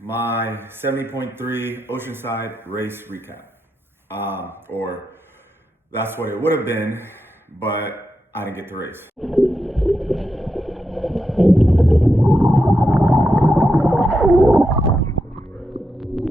my 70.3 Oceanside race recap. Or that's what it would have been, but I didn't get to race.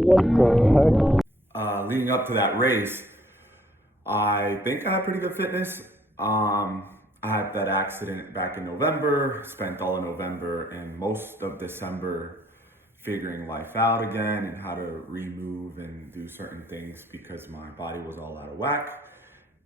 What the heck? Leading up to that race, I think I had pretty good fitness. I had that accident back in November, spent all of November and most of December figuring life out again and how to remove and do certain things because my body was all out of whack.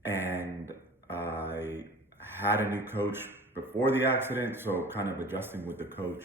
And I had a new coach before the accident, so kind of adjusting with the coach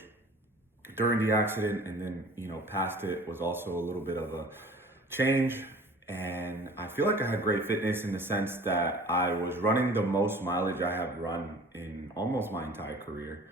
during the accident, and then, past it was also a little bit of a change. And I feel like I had great fitness in the sense that I was running the most mileage I have run in almost my entire career,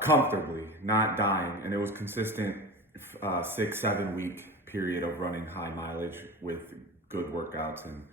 comfortably, not dying. And it was consistent 6-7 week period of running high mileage with good workouts and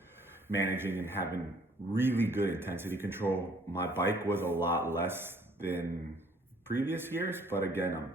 managing and having really good intensity control. My bike was a lot less than previous years, but again, I'm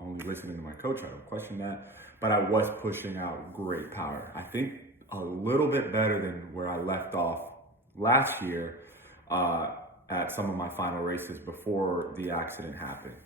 only listening to my coach, I don't question that. But I was pushing out great power. I think a little bit better than where I left off last year at some of my final races before the accident happened.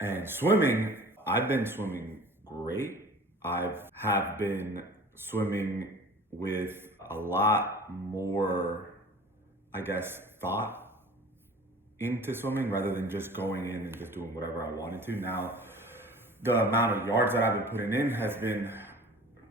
And swimming, I've been swimming great. I have been swimming with a lot more, thought into swimming rather than just going in and just doing whatever I wanted to. Now, the amount of yards that I've been putting in has been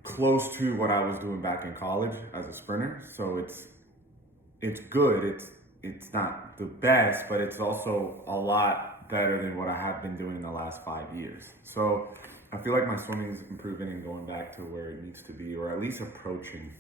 close to what I was doing back in college as a sprinter. So it's good. It's not the best, but it's also a lot better than what I have been doing in the last 5 years. So I feel like my swimming is improving and going back to where it needs to be, or at least approaching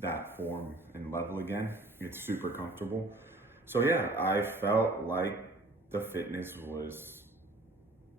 that form and level again. It's super comfortable. So yeah, I felt like the fitness was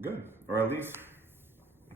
good, or at least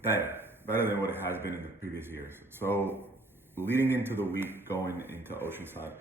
better than what it has been in the previous years. So leading into the week, going into Oceanside,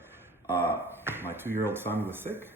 my 2-year-old son was sick.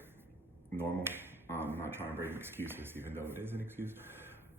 Normal. I'm not trying to bring excuses, even though it is an excuse.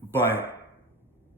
But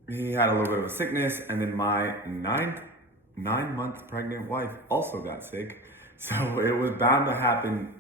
he had a little bit of a sickness, and then my 9-month pregnant wife also got sick. So it was bound to happen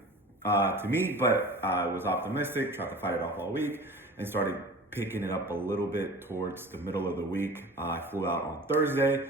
to me, but I was optimistic, tried to fight it off all week, and started picking it up a little bit towards the middle of the week. I flew out on Thursday.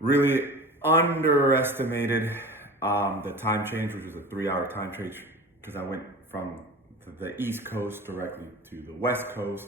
Really underestimated the time change, which was a 3-hour time change, because I went from the East Coast directly to the West Coast,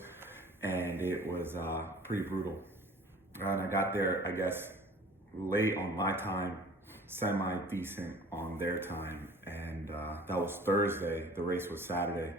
and it was pretty brutal. And I got there, late on my time, semi-decent on their time, and that was Thursday. The race was Saturday.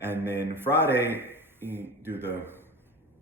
And then Friday, you do the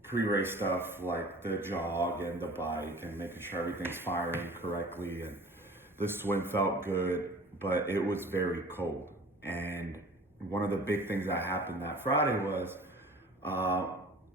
pre-race stuff like the jog and the bike and making sure everything's firing correctly, and the swim felt good, but it was very cold. And one of the big things that happened that Friday was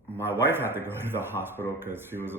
my wife had to go to the hospital because she was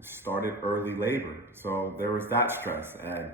started early labor. So there was that stress and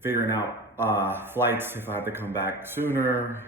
figuring out flights if I had to come back sooner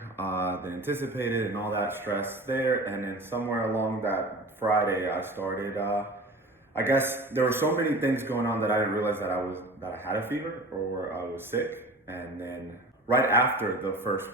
than anticipated and all that stress there. And then somewhere along that Friday, I started, there were so many things going on that I didn't realize that I had a fever or I was sick. And then right after the first,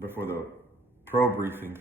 before the pro briefing,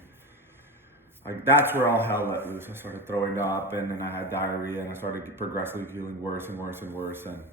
that's where all hell let loose. I started throwing up, and then I had diarrhea, and I started progressively feeling worse and worse and worse. And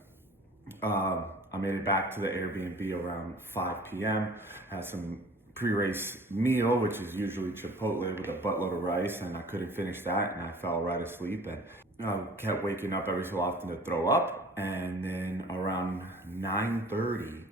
I made it back to the Airbnb around 5 p.m. Had some pre-race meal, which is usually Chipotle with a buttload of rice, and I couldn't finish that, and I fell right asleep. And I kept waking up every so often to throw up. And then around 9:30,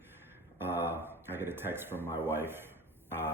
I get a text from my wife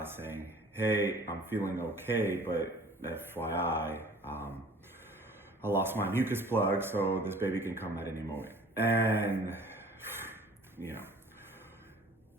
saying, "Hey, I'm feeling okay, but FYI, I lost my mucus plug, so this baby can come at any moment." And,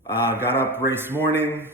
got up race morning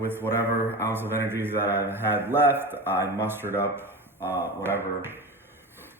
with whatever ounce of energies that I had left. I mustered up whatever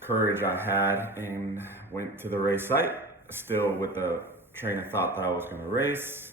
courage I had and went to the race site, still with the train of thought that I was going to race.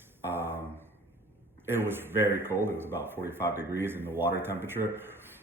It was very cold. It was about 45 degrees in the water temperature,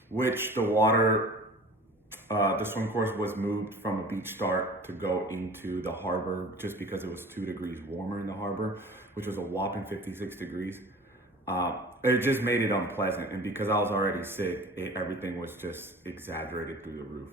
which the water The swim course was moved from a beach start to go into the harbor just because it was 2 degrees warmer in the harbor, which was a whopping 56 degrees. It just made it unpleasant. And because I was already sick, everything was just exaggerated through the roof.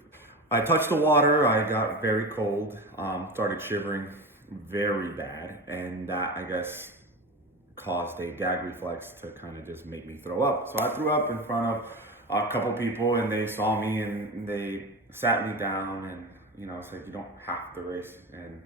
I touched the water, I got very cold, started shivering very bad. And that, I guess, caused a gag reflex to kind of just make me throw up. So I threw up in front of a couple people, and they saw me and they sat me down and, said, you don't have to race. And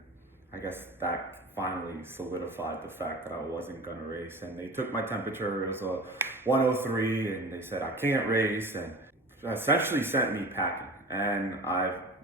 I guess that finally solidified the fact that I wasn't gonna race. And they took my temperature, it was a 103, and they said I can't race, and essentially sent me packing. And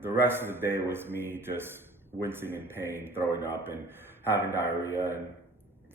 the rest of the day was me just wincing in pain, throwing up and having diarrhea and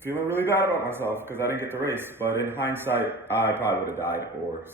feeling really bad about myself because I didn't get to race. But in hindsight, I probably would have died, or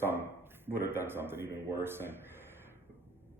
would have done something even worse, and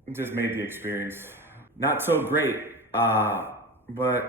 it just made the experience not so great. But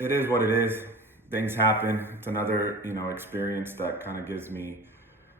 it is what it is. Things happen. It's another, experience that kind of gives me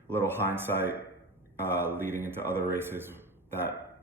a little hindsight leading into other races that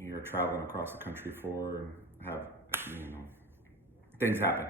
you're traveling across the country for, and have, things happen.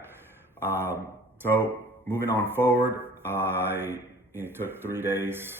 So moving on forward, it took 3 days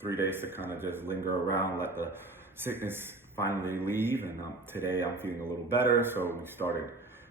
to kind of just linger around, let the sickness finally leave. And today I'm feeling a little better. So we started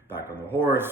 back on the horse,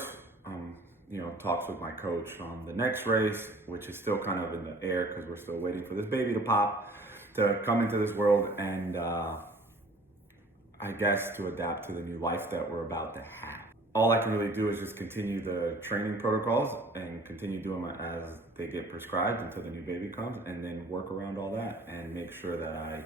talks with my coach on the next race, which is still kind of in the air because we're still waiting for this baby to pop, to come into this world, and I guess to adapt to the new life that we're about to have. All I can really do is just continue the training protocols and continue doing them as they get prescribed until the new baby comes, and then work around all that and make sure that I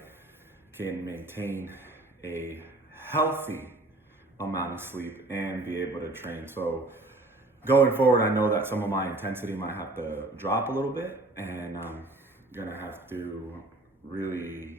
can maintain a healthy amount of sleep and be able to train. So going forward, I know that some of my intensity might have to drop a little bit, and I'm gonna have to really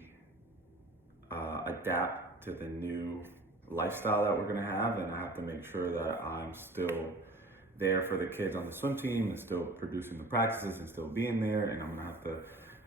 adapt to the new lifestyle that we're gonna have, and I have to make sure that I'm still there for the kids on the swim team and still producing the practices and still being there. And I'm gonna have to,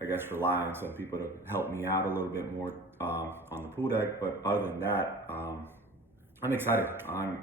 I guess, rely on some people to help me out a little bit more on the pool deck. But other than that, I'm excited. I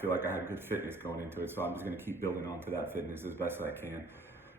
feel like I had good fitness going into it, so I'm just gonna keep building onto that fitness as best as I can.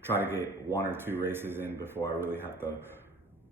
Try to get 1 or 2 races in before I really have to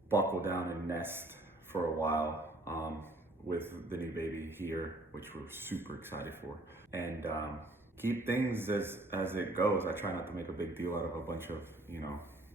buckle down and nest for a while with the new baby here, which we're super excited for. And keep things as it goes. I try not to make a big deal out of a bunch of,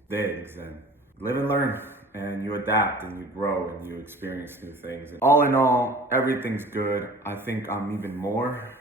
things, and live and learn, and you adapt and you grow and you experience new things. And all in all, everything's good. I think I'm even more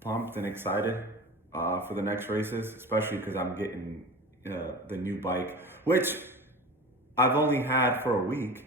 pumped and excited for the next races, especially because I'm getting the new bike, which I've only had for a week.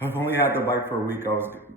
I've only had the bike for a week.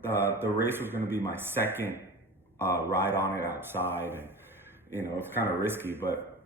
The race was going to be my second ride on it outside, and it's kind of risky, but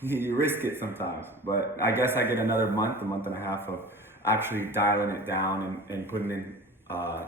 you risk it sometimes. But I guess I get another month and a half of actually dialing it down and putting in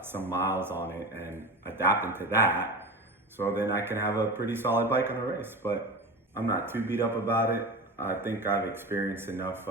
some miles on it and adapting to that, so then I can have a pretty solid bike on a race. But I'm not too beat up about it. I think I've experienced enough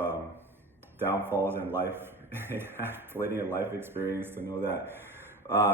downfalls in life and have plenty of life experience to know that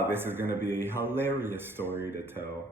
this is going to be a hilarious story to tell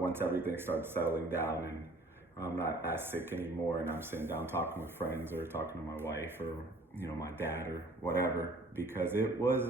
once everything starts settling down and I'm not as sick anymore, and I'm sitting down talking with friends or talking to my wife or my dad or whatever, because it was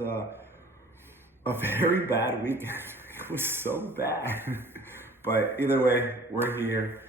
a very bad weekend. It was so bad. But either way, we're here.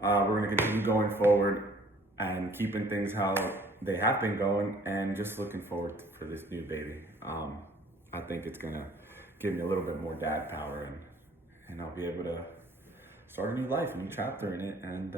We're going to continue going forward and keeping things how they have been going, and just looking forward for this new baby. I think it's going to give me a little bit more dad power, and I'll be able to start a new life, a new chapter in it, and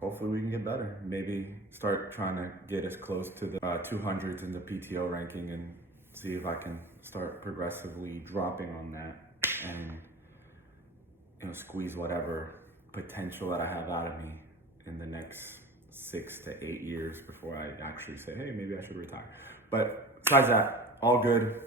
hopefully we can get better. Maybe start trying to get as close to the 200s in the PTO ranking, and see if I can start progressively dropping on that, and squeeze whatever potential that I have out of me in the next 6 to 8 years before I actually say, hey, maybe I should retire. But besides that, all good.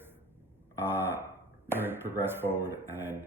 Gonna progress forward, and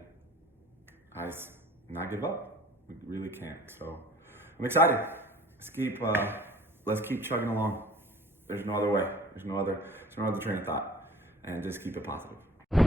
not give up. We really can't. So I'm excited. Let's keep chugging along. There's no other way. There's no other train of thought. And just keep it positive. My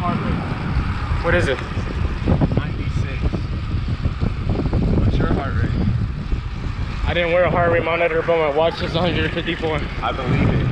heart rate. What is it? 96. What's your heart rate? I didn't wear a heart rate monitor, but my watch is 154. I believe it.